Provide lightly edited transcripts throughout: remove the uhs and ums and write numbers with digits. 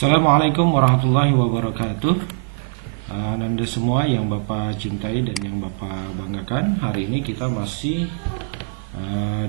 Assalamualaikum warahmatullahi wabarakatuh. Anda semua yang Bapak cintai dan yang Bapak banggakan, hari ini kita masih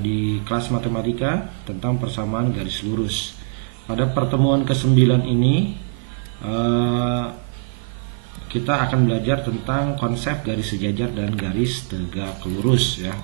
di kelas matematika tentang persamaan garis lurus. Pada pertemuan ke-9 ini kita akan belajar tentang konsep garis sejajar dan garis tegak lurus ya.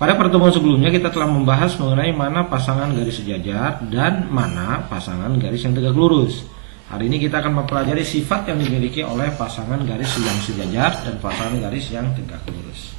Pada pertemuan sebelumnya kita telah membahas mengenai mana pasangan garis sejajar dan mana pasangan garis yang tegak lurus. Hari ini kita akan mempelajari sifat yang dimiliki oleh pasangan garis yang sejajar dan pasangan garis yang tegak lurus.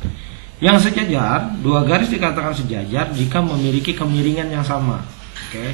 Yang sejajar, dua garis dikatakan sejajar jika memiliki kemiringan yang sama. Oke.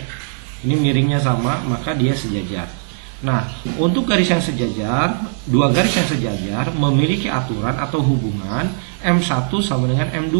Ini miringnya sama, maka dia sejajar. Nah, untuk garis yang sejajar, dua garis yang sejajar memiliki aturan atau hubungan M1 sama dengan M2.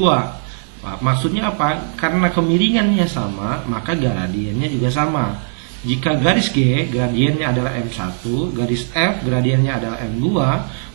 Maksudnya apa? Karena kemiringannya sama, maka gradiennya juga sama. Jika garis G gradiennya adalah M1, garis F gradiennya adalah M2,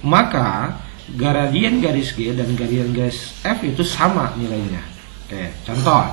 maka gradien garis G dan gradien garis F itu sama nilainya. Oke, contoh.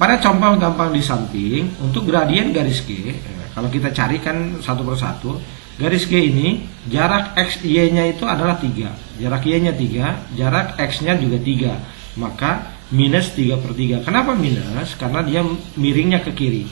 Pada contoh gampang di samping, untuk gradien garis G, kalau kita carikan satu persatu, garis G ini jarak X Y-nya itu adalah 3. Jarak Y-nya 3, jarak X-nya juga 3. Maka minus 3/3. Kenapa minus? Karena dia miringnya ke kiri.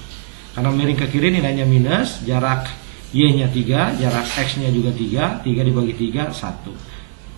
Karena miring ke kiri nilainya minus, jarak Y-nya 3, jarak X-nya juga 3, 3 dibagi 3, 1.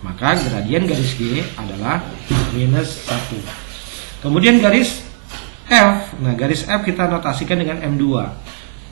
Maka gradien garis G adalah minus 1. Kemudian garis F. Nah, garis F kita notasikan dengan M2.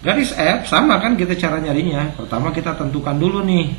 Garis F sama kan kita cara nyarinya. Pertama kita tentukan dulu nih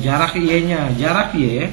jarak Y-nya. Jarak Y,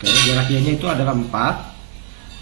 jarak Y-nya itu adalah 4.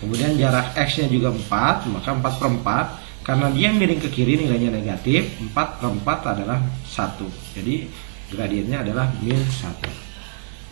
Kemudian jarak X-nya juga 4, maka 4/4. Karena dia miring ke kiri nilainya negatif, 4/4 adalah 1. Jadi gradiennya adalah min 1.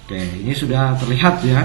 Oke, ini sudah terlihat ya,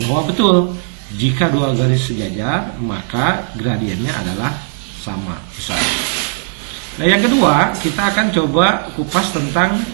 bahwa betul jika dua garis sejajar, maka gradiennya adalah sama besar. Nah, yang kedua, kita akan coba kupas tentang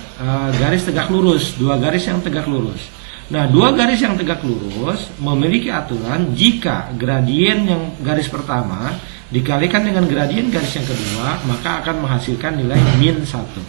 garis tegak lurus, dua garis yang tegak lurus. Nah, dua garis yang tegak lurus memiliki aturan jika gradien yang garis pertama dikalikan dengan gradien garis yang kedua, maka akan menghasilkan nilai min 1.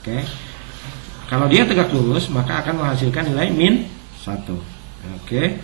Oke. Kalau dia tegak lurus, maka akan menghasilkan nilai min 1. Oke.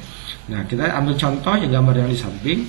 Nah, kita ambil contoh yang gambar yang di samping.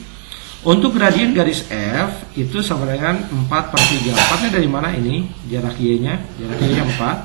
Untuk gradien garis F itu sama dengan 4/3. 4-nya dari mana ini? Jarak Y-nya. Jarak Y-nya 4.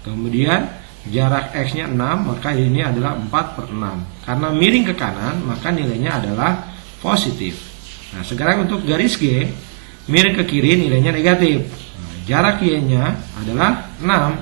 Kemudian jarak X-nya 6, maka ini adalah 4/6. Karena miring ke kanan, maka nilainya adalah positif. Nah, sekarang untuk garis G, miring ke kiri nilainya negatif. Nah, jarak Y-nya adalah 6,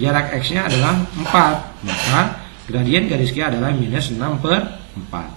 jarak X-nya adalah 4, maka gradien garis G adalah minus 6/4.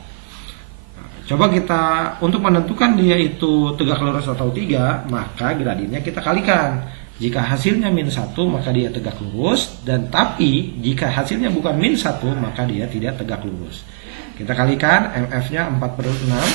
Nah, coba kita, untuk menentukan dia itu tegak lurus atau tidak, maka gradiennya kita kalikan. Jika hasilnya min 1, maka dia tegak lurus. Dan tapi jika hasilnya bukan min 1, maka dia tidak tegak lurus. Kita kalikan, MF-nya 4/6.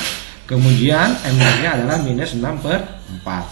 Kemudian MR-nya adalah minus 6/4.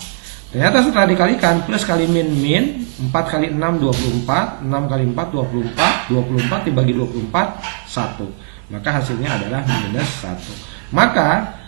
Ternyata setelah dikalikan, plus kali min, 4 kali 6, 24. 6 kali 4, 24. 24 dibagi 24, 1. Maka hasilnya adalah minus 1. Maka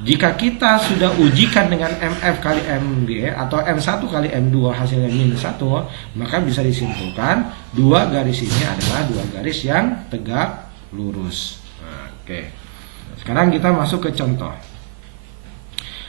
jika kita sudah ujikan dengan MF kali MG atau M1 kali M2 hasilnya min 1, maka bisa disimpulkan dua garis ini adalah dua garis yang tegak lurus. Oke. Sekarang kita masuk ke contoh.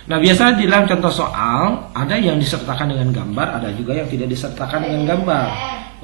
Nah, biasa di dalam contoh soal ada yang disertakan dengan gambar, ada juga yang tidak disertakan dengan gambar.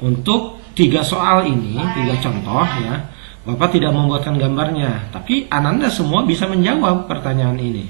Untuk 3 soal ini, 3 contoh ya, Bapak tidak membuatkan gambarnya, tapi Ananda semua bisa menjawab pertanyaan ini.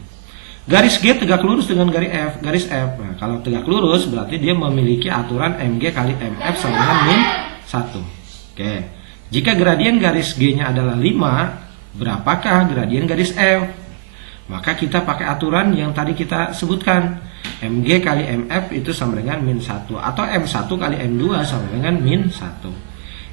Garis G tegak lurus dengan garis F. Nah, kalau tegak lurus berarti dia memiliki aturan MG kali MF sama dengan min 1. Oke. Jika gradien garis G-nya adalah 5, berapakah gradien garis F? Maka kita pakai aturan yang tadi kita sebutkan. MG kali MF itu sama dengan min 1, atau M1 kali M2 sama dengan min 1.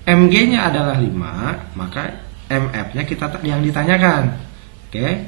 MG-nya adalah 5, maka MF-nya kita yang ditanyakan. Oke.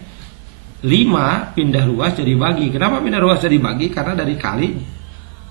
5 pindah ruas jadi bagi. Kenapa pindah ruas jadi bagi? Karena dari kali,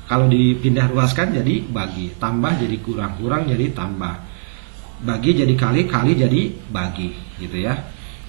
kalau dipindah ruaskan jadi bagi. Tambah jadi kurang, kurang jadi tambah. Bagi jadi kali, kali jadi bagi, gitu ya.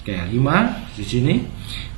Oke, 5 di sini.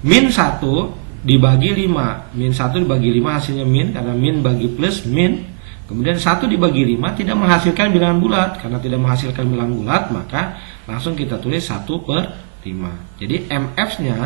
Min 1 dibagi 5. Min 1 dibagi 5 hasilnya min, karena min bagi plus min. Kemudian 1 dibagi 5 tidak menghasilkan bilangan bulat. Karena tidak menghasilkan bilangan bulat, maka langsung kita tulis 1/5. Jadi MF-nya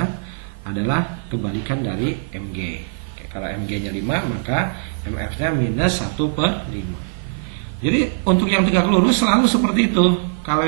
adalah kebalikan dari MG. Oke, kalau MG-nya 5, maka MF-nya minus 1/5. Jadi untuk yang tegak lurus selalu seperti itu. Kalau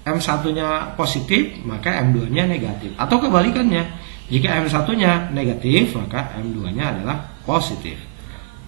M1-nya positif, maka M2-nya negatif. Atau kebalikannya, jika M1-nya negatif, maka M2-nya adalah positif.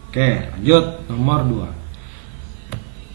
Oke, lanjut nomor 2.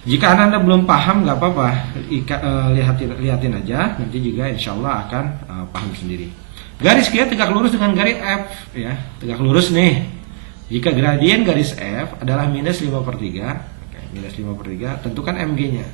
Jika Anda belum paham, nggak apa-apa, lihatin aja, nanti juga insya Allah akan paham sendiri. Garis G tegak lurus dengan garis F, ya, tegak lurus nih. Jika gradien garis F adalah minus 5/3, minus 5/3, tentukan MG-nya.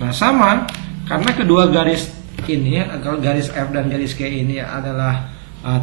Nah, sama, karena kedua garis ini, kalau garis F dan garis G ini adalah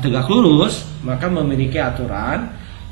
tegak lurus, maka memiliki aturan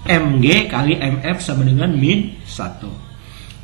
MG kali MF sama dengan min 1.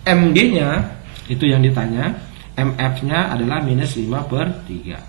MG-nya itu yang ditanya, MF-nya adalah minus 5/3.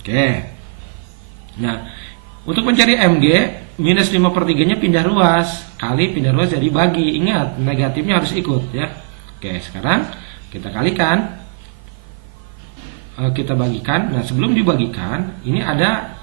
Oke. Nah, untuk mencari MG, minus 5/3-nya pindah ruas, kali pindah ruas jadi bagi. Ingat, negatifnya harus ikut ya. Oke, sekarang kita kalikan, kita bagikan. Nah, sebelum dibagikan, ini ada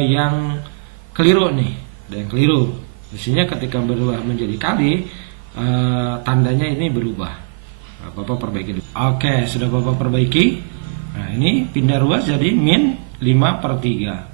yang keliru nih, ada yang keliru. Mestinya ketika berubah menjadi kali, tandanya ini berubah. Nah, Bapak perbaiki dulu. Oke, sudah Bapak perbaiki. Nah, ini pindah ruas jadi min 5/3.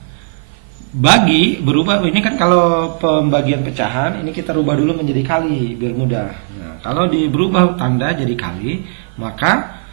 Bagi berubah, ini kan kalau pembagian pecahan, ini kita rubah dulu menjadi kali biar mudah. Nah, kalau berubah tanda jadi kali, maka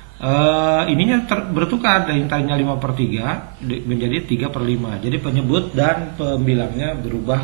ininya bertukar dari tadinya 5/3 menjadi 3/5. Jadi penyebut dan pembilangnya berubah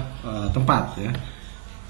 tempat ya,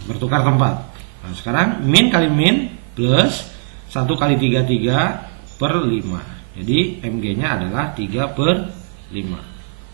bertukar tempat. Nah, sekarang min kali min plus 1 kali 3/5. Jadi MG-nya adalah 3/5.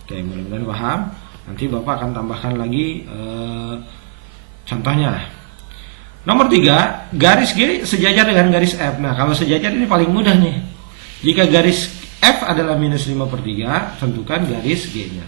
Oke, mudah-mudahan paham. Nanti Bapak akan tambahkan lagi contohnya. Nomor 3, garis G sejajar dengan garis F. Nah, kalau sejajar ini paling mudah nih. Jika garis F adalah minus 5/3, tentukan garis G-nya.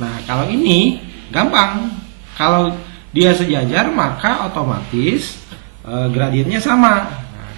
Nah, kalau ini gampang. Kalau dia sejajar, maka otomatis gradiennya sama. Nah,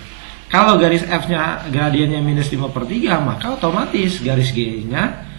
kalau garis F-nya gradiennya minus 5/3, maka otomatis garis G-nya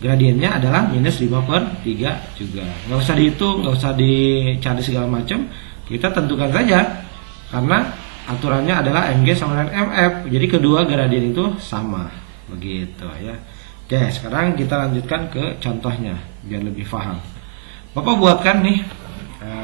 gradiennya adalah minus 5/3 juga. Nggak usah dihitung, nggak usah dicari segala macam. Kita tentukan saja, karena aturannya adalah MG sama dengan MF. Jadi kedua gradien itu sama, begitu ya. Oke, sekarang kita lanjutkan ke contohnya biar lebih paham. Bapak buatkan nih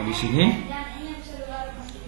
di sini,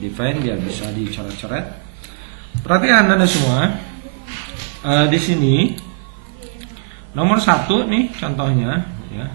define biar bisa dicoret-coret. Perhatikan Anda semua, di sini nomor 1 nih contohnya ya.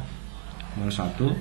Nomor 1.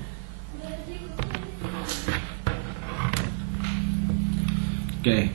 Oke.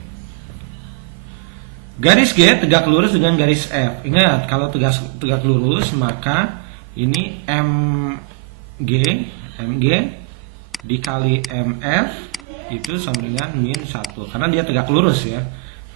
Garis G tegak lurus dengan garis F. Ingat, kalau tegak lurus maka ini MG dikali MF itu sama dengan min 1 karena dia tegak lurus ya.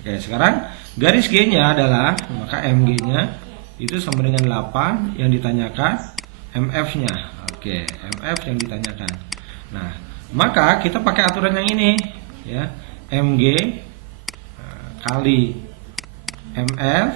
Oke, sekarang garis G-nya adalah, maka MG-nya itu sama dengan 8 yang ditanyakan, MF-nya. Oke, MF yang ditanyakan. Nah, maka kita pakai aturan yang ini ya. MG kali MF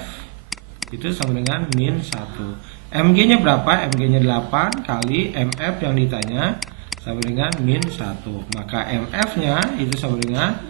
itu sama dengan min 1. MG-nya berapa? MG-nya 8 kali MF yang ditanya sama dengan min 1. Maka MF-nya itu sama dengan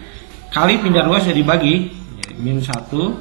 kali pindah ruas jadi bagi, min 1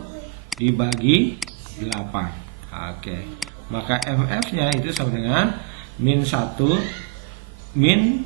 dibagi 8. Oke, maka MF-nya itu sama dengan min 1 min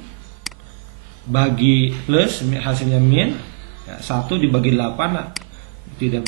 bagi plus hasilnya min 1 dibagi 8 tidak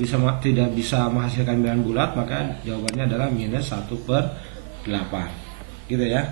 bisa menghasilkan bilangan bulat, maka jawabannya adalah minus 1/8 gitu ya.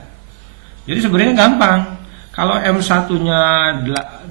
Jadi sebenarnya gampang. Kalau M1-nya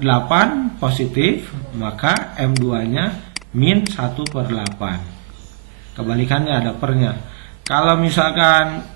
8 positif, maka M2-nya min 1/8. Kebalikannya ada pernya. Kalau misalkan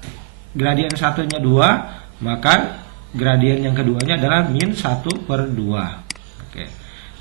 gradien satunya 2, maka gradien yang keduanya adalah min 1/2. Oke.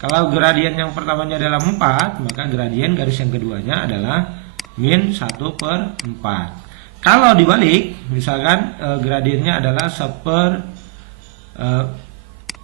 Kalau gradien yang pertamanya adalah 4, maka gradien garis yang keduanya adalah min 1/4. Kalau dibalik, misalkan gradiennya adalah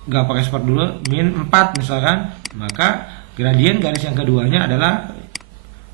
nggak pakai sport dulu, min 4 misalkan, maka gradien garis yang keduanya adalah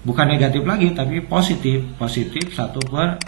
bukan negatif lagi tapi positif 1/4.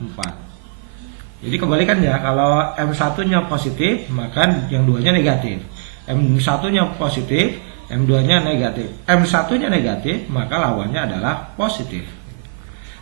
Jadi kebalikannya, kalau M1 nya positif maka yang duanya negatif, M1 nya positif M2 nya negatif, M1 nya negatif maka lawannya adalah positif.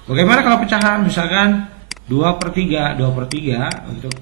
Bagaimana kalau pecahan, misalkan 2/3 untuk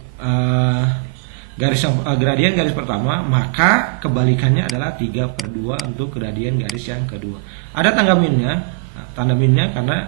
gradien garis pertama, maka kebalikannya adalah 3/2 untuk gradien garis yang kedua. Ada tanda minnya karena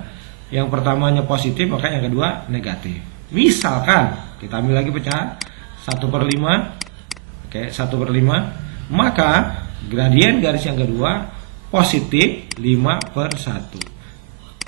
yang pertamanya positif maka yang kedua negatif. Misalkan kita ambil lagi pecahan 1/5, oke, 1/5, maka gradien garis yang kedua positif 5/1.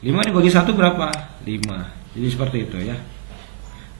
5 dibagi 1 berapa? 5. Jadi seperti itu ya.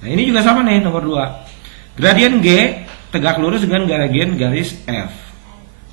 Nah ini juga sama nih, nomor 2. Gradien G tegak lurus dengan gradien garis F.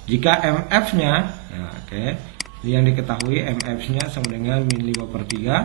Jika MF-nya, ini yang diketahui, MF-nya sama dengan min 5/3,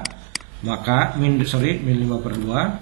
maka min 5/2,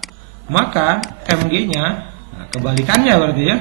maka MG-nya, kebalikannya berarti ya.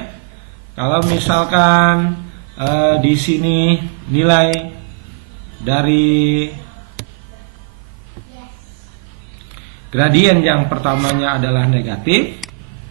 Kalau misalkan di sini nilai dari gradien yang pertamanya adalah negatif,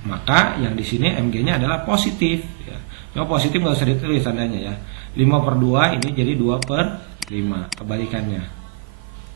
maka yang di sini MG-nya adalah positif ya. Cuma positif nggak usah ditulis tandanya ya. 5/2 ini jadi 2/5, kebalikannya.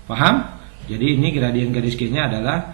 Paham? Jadi ini gradien garis G-nya adalah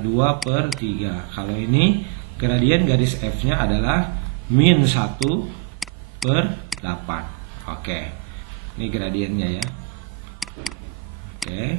2/3. Kalau ini gradien garis F-nya adalah min 1/8. Oke. Ini gradiennya ya. Oke.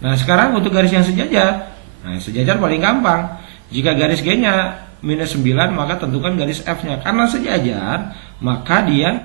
Nah, sekarang untuk garis yang sejajar. Nah, sejajar paling gampang. Jika garis G-nya minus 9, maka tentukan garis F-nya. Karena sejajar, maka dia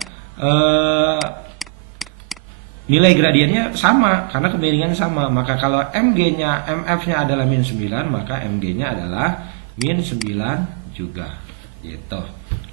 nilai gradiennya sama, karena kemiringannya sama. Maka kalau MF-nya adalah min 9, maka MG-nya adalah min 9 juga. Gitu.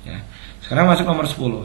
Ya. Sekarang masuk nomor 10.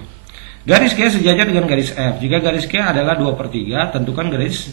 Garis G sejajar dengan garis F. Jika garis G adalah 2/3, tentukan garis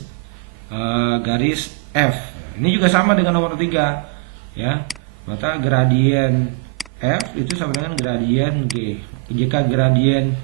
F. Ini juga sama dengan nomor 3. Ya. Maka gradien F itu sama dengan gradien G. Jika gradien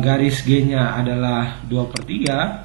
garis G-nya /2/3,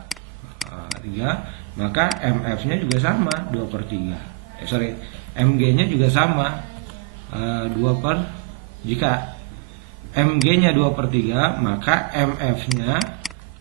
maka MF-nya juga sama 2/3. MG-nya juga sama 2/3. Jika MG-nya 2/3, maka MF-nya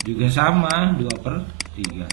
juga sama 2/3.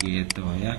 Gitu ya.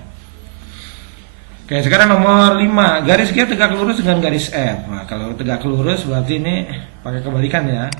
Oke, sekarang nomor 5. Garis G tegak lurus dengan garis F. Nah, kalau tegak lurus berarti ini pakai kebalikan ya.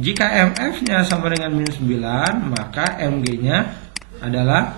Jika MF-nya sama dengan min 9, maka MG-nya adalah,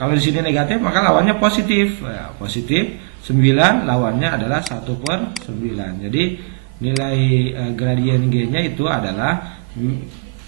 kalau di sini negatif maka lawannya positif. Ya, positif 9 lawannya adalah 1/9. Jadi nilai gradien G-nya itu adalah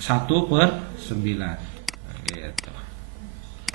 1/9. Nah, gitu.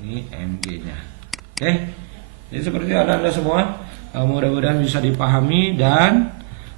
Ini MG-nya. Oke. Jadi seperti Anda semua, mudah-mudahan bisa dipahami dan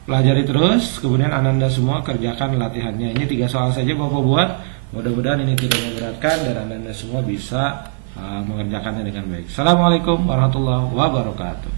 pelajari terus. Kemudian Anda semua kerjakan latihannya. Ini 3 soal saja Bapak buat. Mudah-mudahan ini tidak memberatkan dan Anda semua bisa mengerjakannya dengan baik. Assalamualaikum warahmatullahi wabarakatuh.